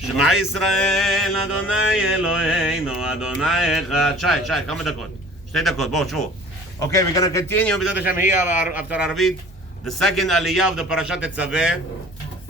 שמע ישראל, אדוני אלוהינו, אדוני אחד. שי, כמה דקות? 2 דקות, בואו, שבו. Okay, we're going to continue because Hashem here after Arvith, the second Aliya of the Parshat Tetzaveh.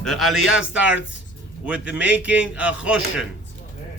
The Aliya starts with making a choshen.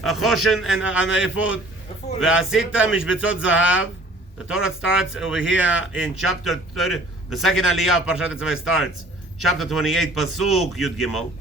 A choshen and an ephod. Ve'asita mishbetzot zahav. The Torah starts over here in chapter 30. The second Aliya of Parshat Tetzaveh starts. Chapter 28, Pasuk Yud Gimel.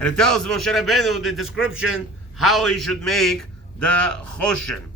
And it tells Moshe Rabbeinu the description how he should make the choshen.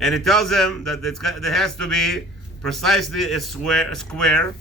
And it tells him that there has to be precisely a square,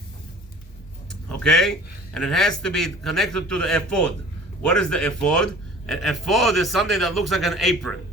okay? And it has to be connected to the ephod. What is the ephod? An ephod is something that looks like an apron.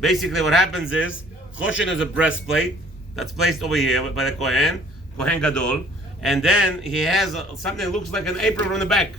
Basically what happens is, choshen is a breastplate that's placed over here by the Kohen Gadol, and then he has something that looks like an apron from the back.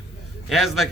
He has like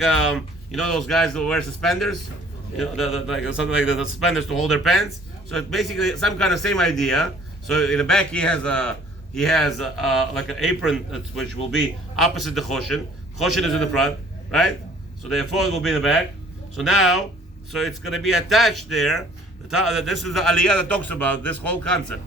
you know those guys that wear suspenders? You know, something like the suspenders to hold their pants. So it's basically some kind of same idea. So in the back he has like an apron which will be opposite the choshen. Choshen is in the front, right? So the ephod will be in the back. So now, it's going to be attached there. This is the Aliya that talks about this whole concept.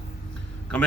So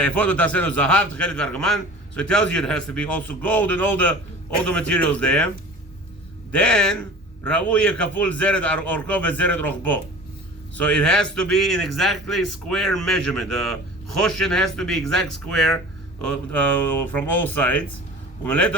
it tells you it has to be also gold and all the materials there. Then Ra'uye kaful zeret orko ve'zeret rochbo. So it has to be in exactly square measurement. The choshen has to be exact square from all sides. So it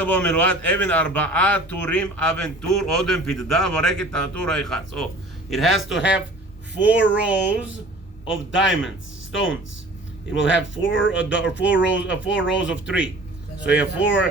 has to have 4 rows of diamonds, stones. It will have 4 rows of 3. So you have 4.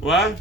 What?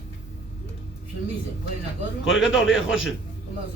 Kohen Gadol, yeah, choshen. Not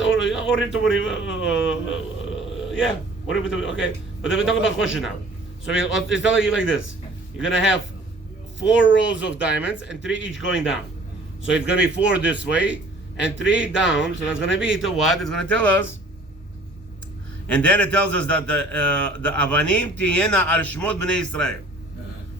Orim Tumorim, yeah, Orim Tumorim, okay. But then we're talking about choshen now. So it's telling you like this. You're going to have 4 rows of diamonds and 3 each going down. So it's going to be 4 this way and 3 down. So that's going to be to what? It's going to tell us. And then it tells us that the Avanim Tiyena al Shmot Bnei Israel.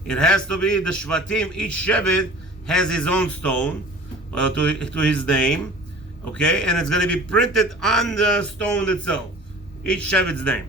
It has to be the Shvatim, each Shevet has his own stone to his name, okay, and it's going to be printed on the stone itself, each Shevet's name.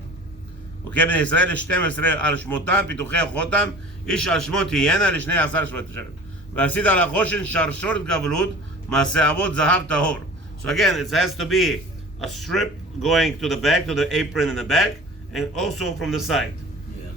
Okay, Bnei Israel 12 al Shmotam, Pituchei Chotam, ish al Shmot Yena l'shnei 10 Shvat Shevet. V'asid al HaChoshen sharshot gavlut, Maseh Avot Zahav Tahor. So again, it has to be a strip going to the back, to the apron in the back, and also from the side.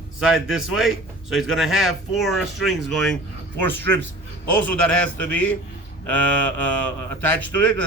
Side this way, so it's going to have 4 strings going, 4 strips. Also, that has to be attached to it.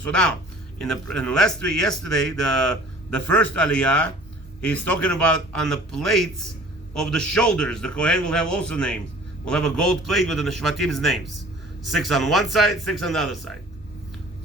So now, in the last week, yesterday, the first Aliyah, he's talking about on the plates of the shoulders. The Kohen will have also names. We'll have a gold plate with the Shvatim's names. 6 on one side, 6 on the other side.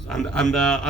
On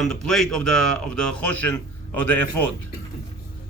the plate of the choshen or the ephod.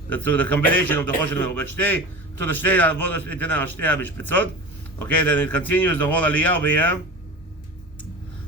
So the combination of the choshen and the ephod. Okay, then it continues the whole Aliyah over here.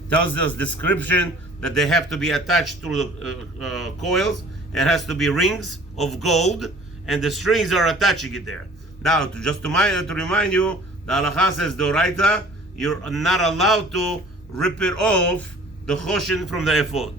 Tells us description that they have to be attached to the coils. It has to be rings of gold, and the strings are attaching it there. Now, to remind you, the halacha says Doraita, you're not allowed to rip it off the choshen from the ephod.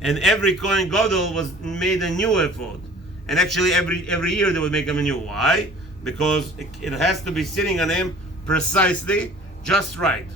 And every Kohen Gadol was made a new ephod. And actually, every year they would make him a new. Why? Because it has to be sitting on him precisely, just right.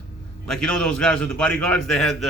Like, you know those guys with the bodyguards, they had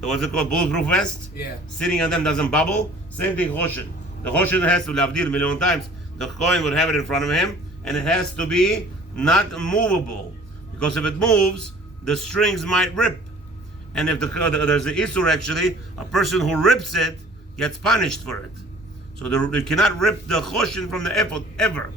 what's it called, bulletproof vest? Yeah. Sitting on them doesn't bubble. Same thing, choshen. The choshen has to be lavdir a million times. The Kohen would have it in front of him, and it has to be not movable. Because if it moves, the strings might rip. And if there's the issur, actually, a person who rips it gets punished for it. So you cannot rip the choshen from the ephod ever.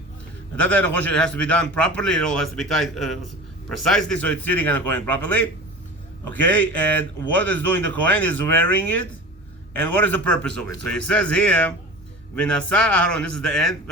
And that choshen, it has to be done properly. It all has to be tied precisely, so it's sitting on the Kohen properly. Okay, and what is doing the Kohen is wearing it. And what is the purpose of it? So he says here, V'nasa Aharon, this is the end,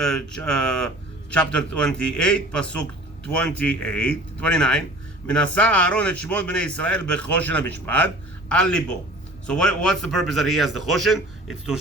chapter 28, pasuk 29. V'nasa Aharon et shmot b'nei Israel b'choshen ha'mishpad al libo. So what's the purpose that he has the choshen? It's to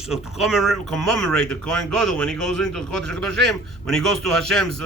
commemorate the Kohen Gadol when he goes into the Kodesh HaKadoshim, when he goes to Hashem's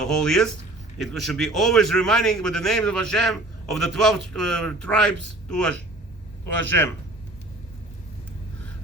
holiest. It should be always reminding with the names of Hashem of the 12 tribes to Hashem.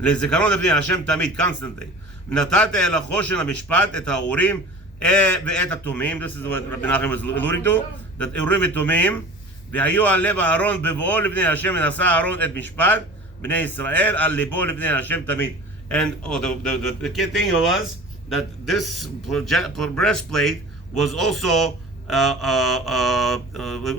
לזיכרון לבני השם תמיד, constantly. נתת אל החושן המשפט את האורים ואת התומים. This is what Rabbi Nachum was alluding to. that אורים ותומים. והיו על לב אהרון בבואו לבני השם, ונשא אהרון את משפט בני ישראל על ליבו לבני השם תמיד. And the key thing was that this breastplate was also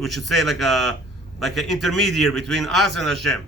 we should say like an intermediary between us and Hashem.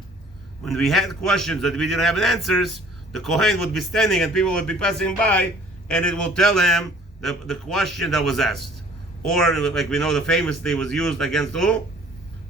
When we had questions that we didn't have answers, the Kohen would be standing and people would be passing by, and it will tell him the question that was asked. Or like we know, the famously was used against who?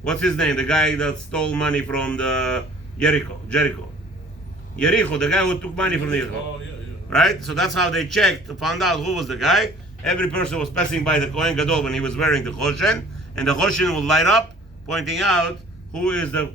What's his name? The guy that stole money from the Jericho, the guy who took money from the Jericho. Oh, yeah. Right? So that's how they checked, found out who was the guy. Every person was passing by the Kohen Gadol when he was wearing the Choshen, and the Choshen would light up, pointing out who is the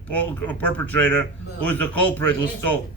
perpetrator, who is the culprit who stole.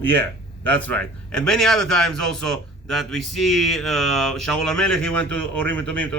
Yeah, that's right. And many other times also that we see Shaul HaMelech, he went to Urim and Tumim,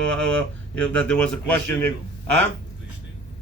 that there was a question. Huh?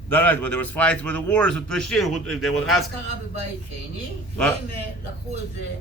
That's right, but there was fights with the wars with Plishtim. They would ask.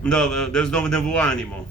No, there's no Nevuah anymore.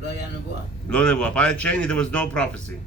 No Nevuah. By Sheni, there was no prophecy.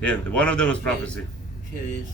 Yeah, one of them was prophecy. Okay,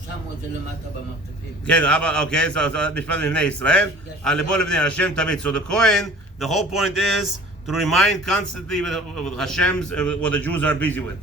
so the Kohen, the whole point is to remind constantly with Hashem's what the Jews are busy with.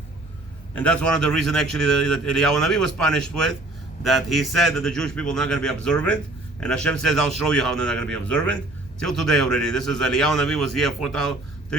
And that's one of the reasons actually that Eliyahu Navi was punished with, that he said that the Jewish people are not going to be observant, and Hashem says, I'll show you how they're not going to be observant. Till today already. This is Eliyahu Navi was here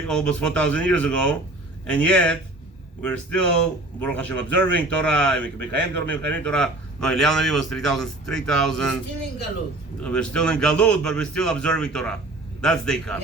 almost 4,000 years ago, and yet we're still, Baruch Hashem, observing Torah, Torah. No, Eliyahu Navi was 3,000. We're still in Galut, but we're still observing Torah. That's Deikar.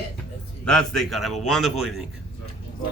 That's Deikar. Have a wonderful evening.